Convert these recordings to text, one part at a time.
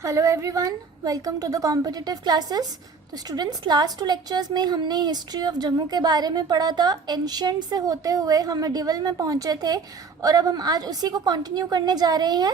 Hello everyone, welcome to the competitive classes. तो students, last 2 lectures में हमने history of Jammu के बारे में पढ़ा था। एंशिएंट से होते हुए हम मिडिवल में पहुंचे थे और अब हम आज उसी को कंटिन्यू करने जा रहे हैं।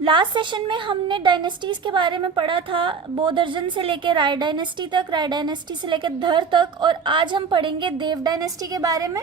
लास्ट सेशन में हमने डायनेस्टीज़ के बारे में पढ़ा था, बोधर्जन से लेकर राय डायनेस्टी तक, राय डायनेस्टी से लेकर धर तक, और आज हम पढ़ेंगे देव डायनेस्टी के बारे में।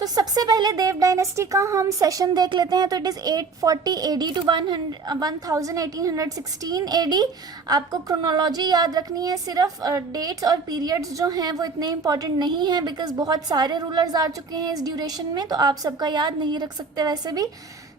तो सबसे पहले देव डायनेस्टी का हम सेशन देख लेते हैं। तो it is 840 AD to 1816 AD। आपको क्रोनोलॉजी याद रखनी है, सिर्फ डेट्स और पीरियड्स जो हैं वो इतने इंपॉर्टेंट नहीं हैं, बिकॉज बहुत सारे रूलर्स आ चुके हैं इस ड्यूरेशन में, तो आप सबका याद नहीं रख सकते वैसे भी।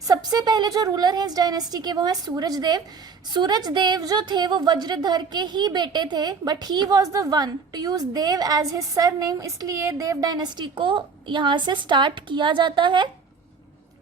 सबसे पहले जो रूलर है इस डायनेस्टी के वो है सूरजदेव। सूरजदेव जो थे वो वज्रधर के ही बेटे थे, but he was the one to use Dev as his surname, इसलिए देव डायनेस्टी को यहाँ से स्टार्ट किया जाता है।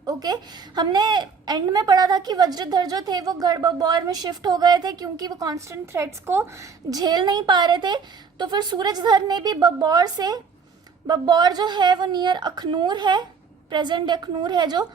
ओके, हमने एंड में पढ़ा था कि वज्रधर जो थे वो गढ़ बब्बौर में शिफ्ट हो गए थे क्योंकि वो कांस्टेंट थ्रेट्स को झेल नहीं पा रहे थे। तो फिर सूरजधर ने भी बब्बौर जो है वो नियर अखनूर है, प्रेजेंट अखनूर है जो,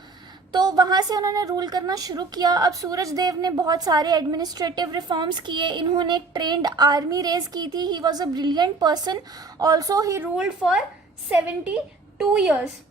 तो वहाँ से उन्होंने रूल करना शुरू किया। अब सूरजदेव ने बहुत सारे एडमिनिस्ट्रेटिव रिफॉर्म्स किए, इन्होंने एक ट्रेंड आर्मी रेज की थी। He was a brilliant person, also he ruled for 72 years.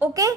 Okay,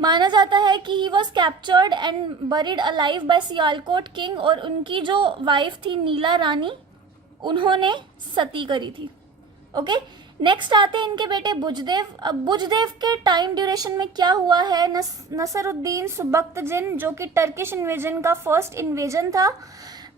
माना जाता है कि he was captured and buried alive bye Sialkot king, और उनकी जो वाइफ थी नीला रानी, उन्होंने सती करी थी। ओके, नेक्स्ट आते हैं इनके बेटे बुजदेव। अब बुजदेव के टाइम ड्यूरेशन में क्या हुआ है, नसरुद्दीन सुबक्तजिन जो कि टर्किश इन्वेजन का फर्स्ट इन्वेजन था,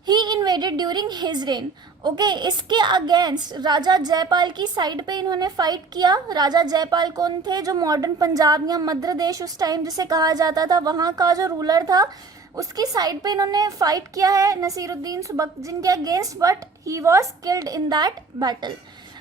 he invaded during his reign. Okay, इसके अगेंस्ट राजा जयपाल की साइड पे इन्होंने फाइट किया। राजा जयपाल कौन थे? जो मॉडर्न पंजाब या मध्य प्रदेश उस टाइम जिसे कहा जाता था, वहाँ का जो रूलर था, उसकी साइड पे इन्होंने फाइट किया है नसीरुद्दीन सुबक्तजिन के against, but he was killed in that battle.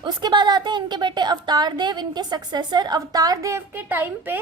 उसके बाद आते हैं इनके बेटे अवतार देव, इनके सक्सेसर। अवतार देव के टाइम पे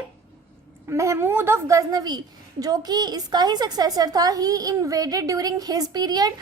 महमूद ऑफ गजनवी जो कि इसका ही सक्सेसर था, he invaded during his period.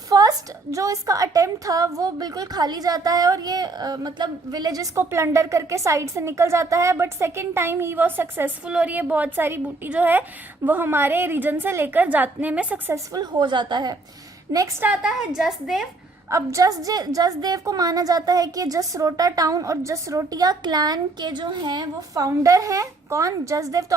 First जो इसका अटेम्प्ट था वो बिल्कुल खाली जाता है और ये मतलब विलेजेस को प्लंडर करके साइड से निकल जाता है, but second time he was successful और ये बहुत सारी बूटी जो है वो हमारे रीजन से लेकर जाने में सक्सेसफुल हो जाता है। नेक्स्ट आता है जसदेव। अब जसदेव को माना जाता है कि जसरोटा टाउन और जसरोटिया क्लैन के जो हैं वो फाउंडर हैं। कौन? जसदेव। तो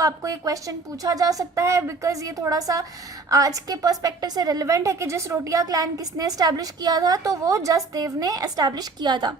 आपको ये क्वेश्चन पूछा जा सकता है बिकॉज ये थोड़ा सा आज के पर्सपेक्टिव से रिलेवेंट है कि जसरोटिया क्लैन किसने एस्टैब्लिश किया था, तो वो जसदेव ने एस्टैब्लिश किया था।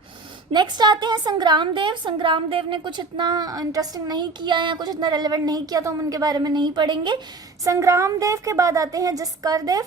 नेक्स्ट आते हैं संग्राम देव। संग्राम देव ने कुछ इतना इंटरेस्टिंग नहीं किया या कुछ इतना रेलिवेंट नहीं किया, तो हम उनके बारे में नहीं पढ़ेंगे। संग्राम देव के बाद आते हैं जसकर देव।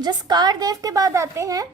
जसकार देव के बाद आते हैं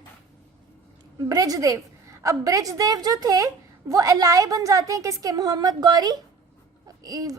ब्रिजदेव। अब ब्रिजदेव जो थे वो एलाई बन जाते हैं किसके? Mohammad Ghori.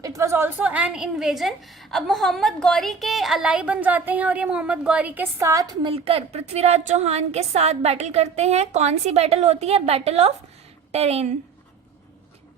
It was also an invasion. अब मोहम्मद गौरी के अलाई बन जाते हैं और ये मोहम्मद गौरी के साथ मिलकर पृथ्वीराज चौहान के साथ बैटल करते हैं। कौन सी बैटल होती है? Battle of terrain.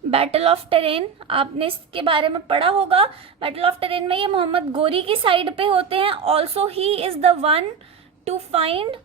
Battle of terrain आपने इसके बारे में पढ़ा होगा। बैटल ऑफ टेरेन में ये मोहम्मद गौरी की साइड पे होते हैं। Also he is the one to find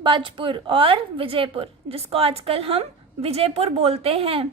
Bajpur और विजयपुर, जिसको आजकल हम विजयपुर बोलते हैं।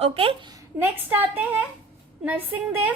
ओके, नेक्स्ट आते हैं नरसिंह देव।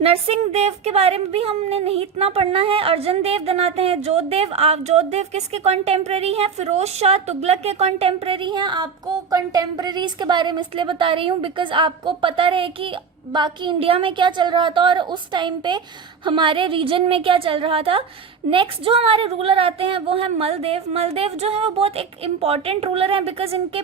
नरसिंह देव के बारे में भी हमने नहीं इतना पढ़ना है। अर्जन देव। देन आते हैं जोधदेव। आप जोधदेव किसके कंटेम्प्रेरी हैं? फिरोज शाह तुगलक के कंटेम्प्रेरी हैं। आपको कंटेम्प्रेरीज के बारे में इसलिए बता रही हूँ बिकॉज आपको पता रहे कि बाकी इंडिया में क्या चल रहा था और उस टाइम पे हमारे रीजन में क्या चल रहा था। नेक्स्ट जो हमारे रूलर आते हैं वो है मलदेव। मलदेव जो है वो बहुत एक इम्पॉर्टेंट रूलर हैं बिकॉज इनके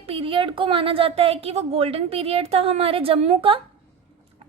पीरियड को माना जाता है कि वो गोल्डन पीरियड था हमारे जम्मू का।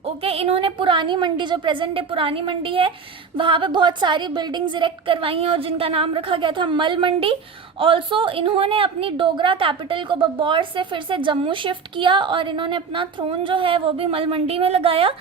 ओके, इन्होंने पुरानी मंडी, जो प्रेजेंट डे पुरानी मंडी है, वहाँ पे बहुत सारी बिल्डिंग्स इरेक्ट करवाई हैं और जिनका नाम रखा गया था मल मंडी। ऑल्सो इन्होंने अपनी डोगरा कैपिटल को बब्बौर से फिर से जम्मू शिफ्ट किया और इन्होंने अपना थ्रोन जो है वो भी मल मंडी में लगाया।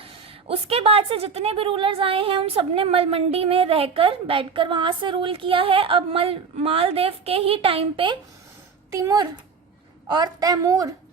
उसके बाद से जितने भी रूलर्स आए हैं उन सब ने मल मंडी में रहकर बैठकर वहाँ से रूल किया है। अब मालदेव के ही टाइम पे तिमुर और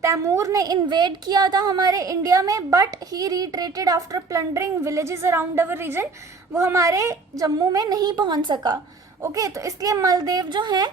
तैमूर ने इन्वेड किया था हमारे इंडिया में, but he retreated after plundering villages around our region. वो हमारे जम्मू में नहीं पहुंच सका। ओके, तो इसलिए मलदेव जो हैं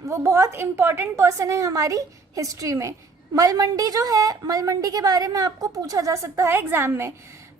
वो बहुत इम्पॉर्टेंट पर्सन है हमारी हिस्ट्री में। मल मंडी जो है, मल मंडी के बारे में आपको पूछा जा सकता है एग्जाम में।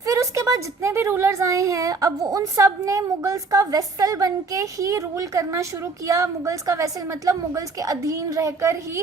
फिर उसके बाद जितने भी रूलर्स आए हैं, अब वो उन सब ने मुगल्स का वेसल बन के ही रूल करना शुरू किया। मुगल्स का वेसल मतलब मुगल्स के अधीन रहकर ही,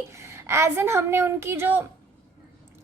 एज इन हमने उनकी जो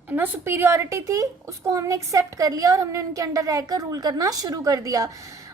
सुपीरियरिटी थी उसको हमने एक्सेप्ट कर लिया और हमने उनके अंडर रहकर रूल करना शुरू कर दिया।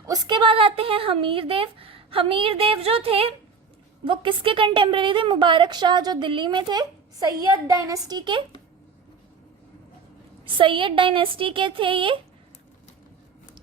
उसके बाद आते हैं हमीर देव। हमीर देव जो थे वो किसके कंटेम्प्रेरी थे? मुबारक शाह जो दिल्ली में थे, सैयद डायनेस्टी के थे ये।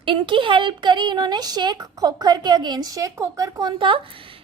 इनकी हेल्प करी इन्होंने शेख खोखर के अगेंस्ट। शेख खोखर कौन था?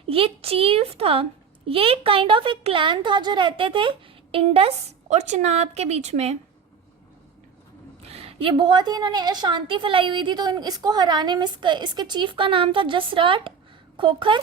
ये चीफ था। ये काइंड ऑफ एक क्लैन था जो रहते थे इंडस और चिनाब के बीच में। ये बहुत ही इन्होंने अशांति फैलाई हुई थी, तो इसको हराने में इसके चीफ का नाम था जसराट खोखर।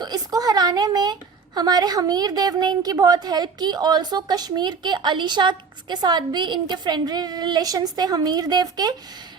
तो इसको हराने में हमारे हमीर देव ने इनकी बहुत हेल्प की। ऑल्सो कश्मीर के अली शाह के साथ भी इनके फ्रेंडली रिलेशंस थे हमीर देव के।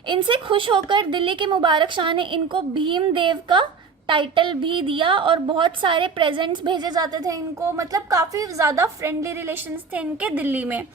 इनसे खुश होकर दिल्ली के मुबारक शाह ने इनको भीम देव का टाइटल भी दिया और बहुत सारे प्रेजेंट्स भेजे जाते थे इनको। मतलब काफ़ी ज़्यादा फ्रेंडली रिलेशंस थे इनके दिल्ली में।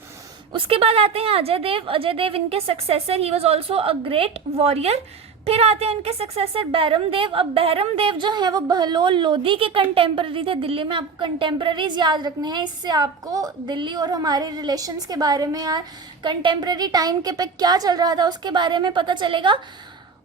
उसके बाद आते हैं अजय देव। अजय देव इनके successor, he was also a great warrior. फिर आते हैं इनके सक्सेसर बैरम देव। अब बैरम देव जो है वो बहलोल लोधी के कंटेम्प्रेरी थे दिल्ली में। आपको कंटेम्प्रेरीज याद रखने हैं, इससे आपको दिल्ली और हमारे रिलेशंस के बारे में या कंटेम्प्रेरी टाइम के पे क्या चल रहा था उसके बारे में पता चलेगा।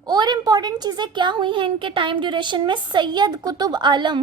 और इम्पॉर्टेंट चीज़ें क्या हुई हैं इनके टाइम ड्यूरेशन में। सैयद कुतुब आलम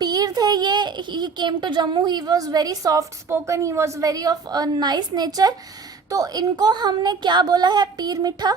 पीर थे ये। He came to Jammu, he was very soft spoken, he was very of nice nature. तो इनको हमने क्या बोला है? पीर मिठा।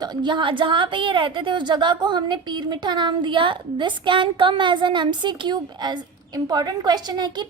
तो यहाँ जहाँ पे ये रहते थे उस जगह को हमने पीर मिठा नाम दिया। This can come as an MCQ, as important question है कि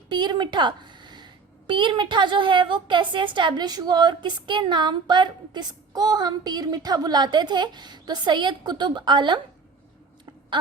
पीर मिठा जो है वो कैसे एस्टेब्लिश हुआ और किसके नाम पर किसको हम पीर मिठा बुलाते थे? तो Syed Qutub Alam.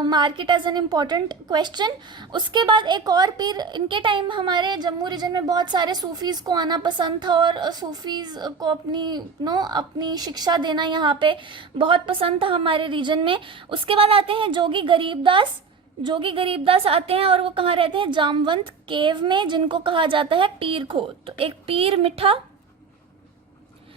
Mark it as an important question. उसके बाद एक और पीर, इनके टाइम हमारे जम्मू रीजन में बहुत सारे सूफीज़ को आना पसंद था और सूफीज़ को अपनी शिक्षा देना यहाँ पे बहुत पसंद था हमारे रीजन में। उसके बाद आते हैं जोगी गरीबदास। जोगी गरीबदास आते हैं और वो कहाँ रहते हैं? जामवंत केव में, जिनको कहा जाता है पीर खो। तो एक पीर मिठा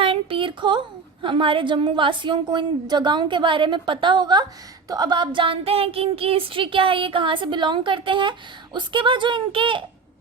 एंड पीर खो, हमारे जम्मू वासियों को इन जगहों के बारे में पता होगा। तो अब आप जानते हैं कि इनकी हिस्ट्री क्या है, ये कहाँ से बिलोंग करते हैं। उसके बाद जो इनके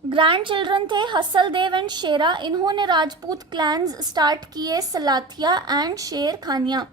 ग्रैंड चिल्ड्रन थे हसल देव एंड शेरा, इन्होंने राजपूत क्लैंस स्टार्ट किए, सलाथिया एंड शेर खानिया।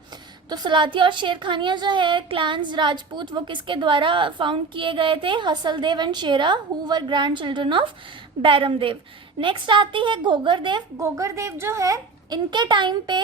तो सलाथिया और शेर खानिया जो है क्लैंस राजपूत, वो किसके द्वारा फाउंड किए गए थे? Hasal Dev and Shera, who were grandchildren of Bairam Dev. Next आती है घोगर देव। घोगर देव जो है इनके टाइम पे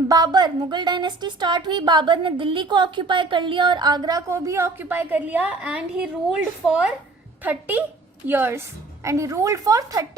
बाबर, मुगल डायनेस्टी स्टार्ट हुई। बाबर ने दिल्ली को ऑक्यूपाई कर लिया और आगरा को भी ऑक्यूपाई कर लिया। And he ruled for 30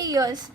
years।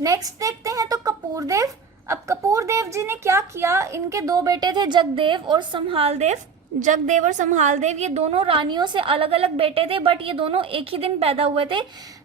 Next देखते हैं तो कपूर देव। अब कपूर देव जी ने क्या किया? इनके दो बेटे थे जगदेव और संभाल देव। ये दोनों रानियों से अलग अलग बेटे थे, बट ये दोनों एक ही दिन पैदा हुए थे।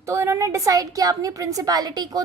तो इन्होंने डिसाइड किया अपनी प्रिंसिपैलिटी को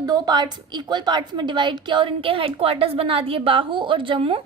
इक्वल पार्ट्स में डिवाइड किया और इनके हेडक्वार्टर्स बना दिए बाहू और जम्मू।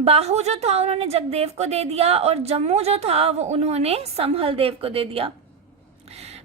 बाहू जो था उन्होंने जगदेव को दे दिया और जम्मू जो था वो उन्होंने संभल देव को दे दिया।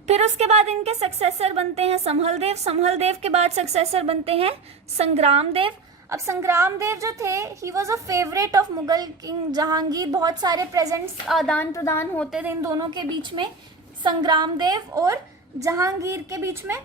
फिर उसके बाद इनके सक्सेसर बनते हैं संभल देव के बाद सक्सेसर बनते हैं संग्राम देव। अब संग्राम देव जो थे, he was a favourite of Mughal king Jahangir. बहुत सारे प्रेजेंट्स आदान प्रदान होते थे इन दोनों के बीच में, संग्राम देव और जहांगीर के बीच में।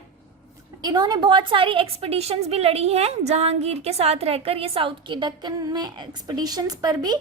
इन्होंने बहुत सारी एक्सपीडिशंस भी लड़ी हैं जहांगीर के साथ रहकर। ये साउथ के दक्कन में एक्सपीडिशंस पर भी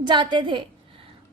जाते थे।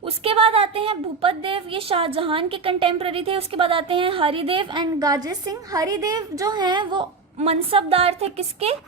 उसके बाद आते हैं भूपत देव, ये शाहजहां के कंटेम्प्रेरी थे। उसके बाद आते हैं हरिदेव एंड गाजे सिंह। हरिदेव जो हैं वो मनसबदार थे किसके?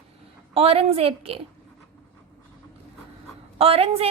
औरंगजेब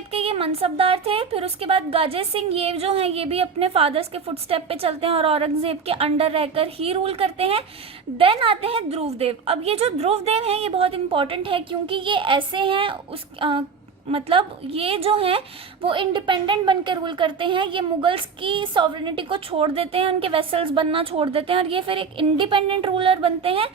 के ये मनसबदार थे। फिर उसके बाद गाजे सिंह, ये जो हैं ये भी अपने फादर्स के फुटस्टेप पे चलते हैं और औरंगजेब के अंडर रहकर ही रूल करते हैं। देन आते हैं ध्रुवदेव। अब ये जो ध्रुवदेव हैं ये बहुत इंपॉर्टेंट है क्योंकि ये ऐसे हैं मतलब ये जो हैं वो इंडिपेंडेंट बनकर रूल करते हैं। ये मुगल्स की सॉवरेनिटी को छोड़ देते हैं, उनके वेसल्स बनना छोड़ देते हैं और ये फिर एक इंडिपेंडेंट रूलर बनते हैं।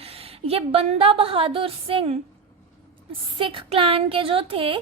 ये बंदा बहादुर सिंह सिख क्लैन के जो थे,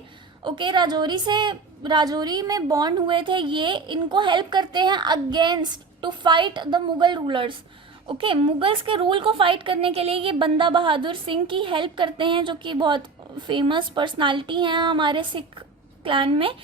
ओके, राजौरी में बॉन्ड हुए थे। ये इनको हेल्प करते हैं against to fight the Mughal rulers. Okay, Mughals के रूल को फाइट करने के लिए ये बंदा बहादुर सिंह की हेल्प करते हैं, जो कि बहुत फेमस पर्सनालिटी हैं हमारे सिख क्लैन में।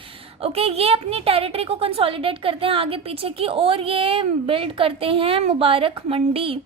ओके, ये अपनी टेरिटरी को कंसोलिडेट करते हैं आगे पीछे की, और ये बिल्ड करते हैं मुबारक मंडी।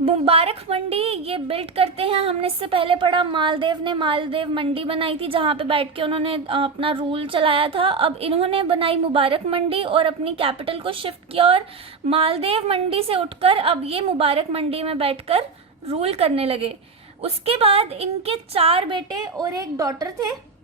मुबारक मंडी ये बिल्ड करते हैं। हमने इससे पहले पढ़ा मालदेव ने मालदेव मंडी बनाई थी जहाँ पे बैठ के उन्होंने अपना रूल चलाया था। अब इन्होंने बनाई मुबारक मंडी और अपनी कैपिटल को शिफ्ट किया, और मालदेव मंडी से उठकर अब ये मुबारक मंडी में बैठकर रूल करने लगे। उसके बाद इनके 4 बेटे और एक डॉटर थे।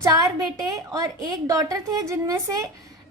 4 बेटे और एक डॉटर थे, जिनमें से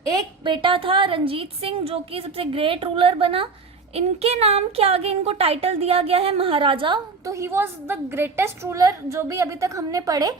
एक बेटा था रंजीत सिंह जो कि सबसे ग्रेट रूलर बना। इनके नाम के आगे इनको टाइटल दिया गया है महाराजा। तो ही वॉज द ग्रेटेस्ट रूलर जो भी अभी तक हमने पढ़े।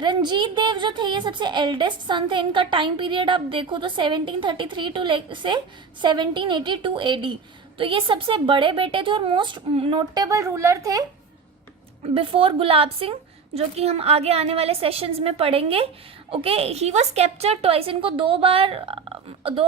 रंजीत देव जो थे ये सबसे एल्डेस्ट सन थे। इनका टाइम पीरियड आप देखो तो 1733 टू से 1782 एडी। तो ये सबसे बड़े बेटे थे और मोस्ट नोटेबल रूलर थे बिफोर गुलाब सिंह, जो कि हम आगे आने वाले सेशंस में पढ़ेंगे। Okay, he was captured twice. इनको दो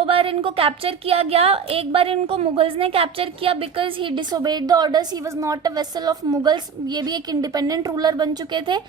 बार इनको कैप्चर किया गया। एक बार इनको मुगल्स ने कैप्चर किया because he disobeyed the orders, he was not a vassal of Mughals. ये भी एक इंडिपेंडेंट रूलर बन चुके थे।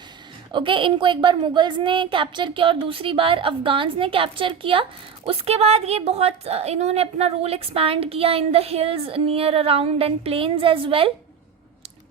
ओके, इनको एक बार मुगल्स ने कैप्चर किया और दूसरी बार अफगान्स ने कैप्चर किया। उसके बाद ये बहुत इन्होंने अपना रूल एक्सपैंड किया in the hills near around and plains as well.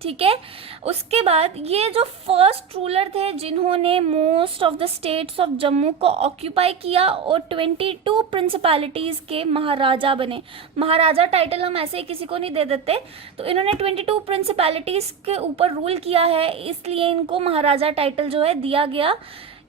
ठीक है, उसके बाद ये जो फर्स्ट रूलर थे जिन्होंने most of the states of Jammu को ऑक्यूपाई किया और 22 प्रिंसिपैलिटीज़ के महाराजा बने। महाराजा टाइटल हम ऐसे ही किसी को नहीं दे देते, तो इन्होंने 22 प्रिंसिपैलिटीज़ के ऊपर रूल किया है, इसलिए इनको महाराजा टाइटल जो है दिया गया।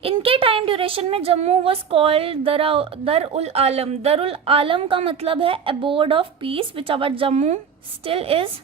इनके टाइम ड्यूरेशन में जम्मू वॉज कॉल्ड दर उल आलम। दर उल आलम का मतलब है abode of peace, which our Jammu still is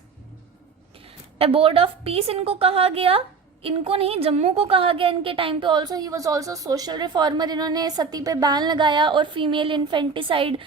abode of peace इनको कहा गया। इनको नहीं, जम्मू को कहा गया इनके टाइम पे। Also he was also social reformer. इन्होंने सती पे बैन लगाया और फीमेल इन्फेंटिसाइड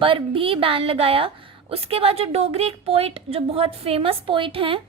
पर भी बैन लगाया। उसके बाद जो डोगरी पोइट जो बहुत फेमस पोइट हैं,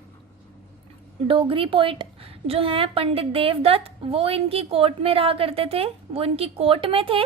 डोगरी पोइट जो हैं पंडित देवदत्त, वो इनकी कोर्ट में रहा करते थे, वो इनकी कोर्ट में थे।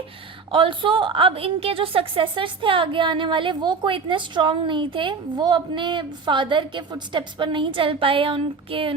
ऑल्सो अब इनके जो सक्सेसर्स थे आगे आने वाले, वो कोई इतने स्ट्रांग नहीं थे। वो अपने फादर के फुटस्टेप्स पर नहीं चल पाए या उनके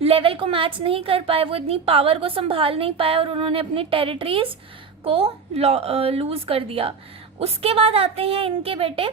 लेवल को मैच नहीं कर पाए। वो इतनी पावर को संभाल नहीं पाए और उन्होंने अपनी टेरिटरीज को लूज कर दिया। उसके बाद आते हैं इनके बेटे।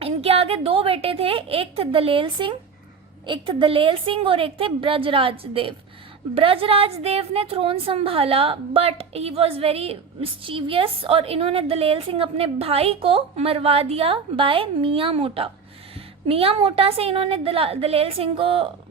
इनके आगे 2 बेटे थे, एक थे दलेल सिंह और एक थे ब्रजराज देव। ब्रजराज देव ने थ्रोन संभाला but he was very mischievous, और इन्होंने दलेल सिंह अपने भाई को मरवा दिया बाय मियाँ मोटा। मियाँ मोटा से इन्होंने दलेल सिंह को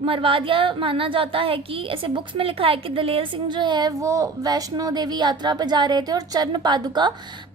मरवा दिया। माना जाता है कि ऐसे बुक्स में लिखा है कि दलेल सिंह जो है वो वैष्णो देवी यात्रा पे जा रहे थे और चरण पादुका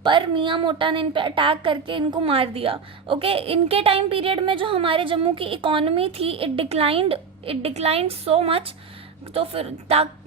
पर मियाँ मोटा ने इन पे अटैक करके इनको मार दिया। ओके, इनके टाइम पीरियड में जो हमारे जम्मू की इकोनॉमी थी इट डिक्लाइंड सो मच, तो फिर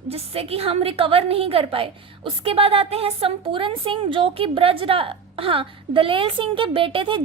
जिससे कि हम रिकवर नहीं कर पाए। उसके बाद आते हैं संपूर्ण सिंह जो कि दलेल सिंह के बेटे थे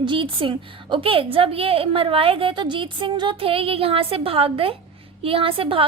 जीत सिंह। ओके, जब ये मरवाए गए तो जीत सिंह जो थे ये यहाँ से भाग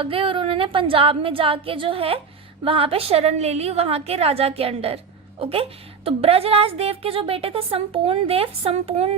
गए और उन्होंने पंजाब में जाके जो है वहाँ पे शरण ले ली वहाँ के राजा के अंडर। ओके, तो ब्रजराज देव के जो बेटे थे संपूर्ण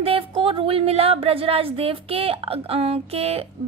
देव को रूल मिला ब्रजराज देव के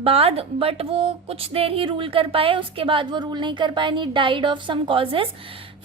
बाद, बट वो कुछ देर ही रूल कर पाए। उसके बाद वो रूल नहीं कर पाए, नहीं डाइड ऑफ सम कॉजेस।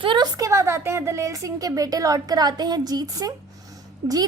फिर उसके बाद आते हैं दलेल सिंह के बेटे लौट कर आते हैं जीत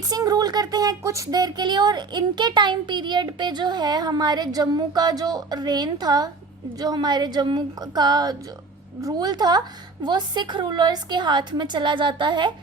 सिंह रूल करते हैं कुछ देर के लिए, और इनके टाइम पीरियड पे जो है हमारे जम्मू का जो रेन था, जो हमारे जम्मू का जो रूल था वो सिख रूलर्स के हाथ में चला जाता है,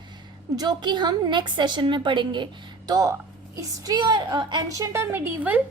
जो कि हम नेक्स्ट सेशन में पढ़ेंगे। तो हिस्ट्री और एंशिएंट और मिडीवल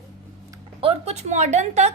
और कुछ मॉडर्न तक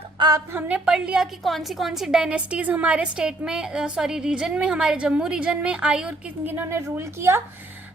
हमने पढ़ लिया कि कौन सी डायनेस्टीज हमारे स्टेट में रीजन में, हमारे जम्मू रीजन में आई और किन्होंने रूल किया।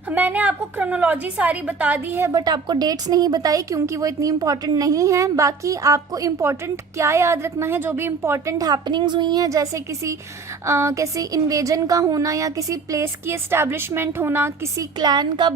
मैंने आपको क्रोनोलॉजी सारी बता दी है बट आपको डेट्स नहीं बताई क्योंकि वो इतनी इम्पॉर्टेंट नहीं है। बाकी आपको इम्पॉर्टेंट क्या याद रखना है, जो भी इम्पॉर्टेंट हैपनिंग्स हुई हैं, जैसे किसी इन्वेजन का होना या किसी प्लेस की एस्टैब्लिशमेंट होना, किसी क्लैन का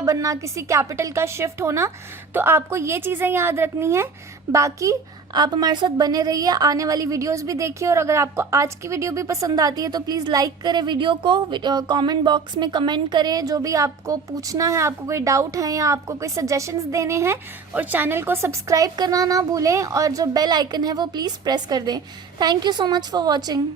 बनना, किसी कैपिटल का शिफ्ट होना, तो आपको ये चीज़ें याद रखनी है। बाकी आप हमारे साथ बने रहिए, आने वाली वीडियोस भी देखिए। और अगर आपको आज की वीडियो भी पसंद आती है तो प्लीज़ लाइक करें वीडियो को, कमेंट बॉक्स में कमेंट करें जो भी आपको पूछना है, आपको कोई डाउट है या आपको कोई सजेशंस देने हैं। और चैनल को सब्सक्राइब करना ना भूलें और जो बेल आइकन है वो प्लीज़ प्रेस कर दें। Thank you so much for watching.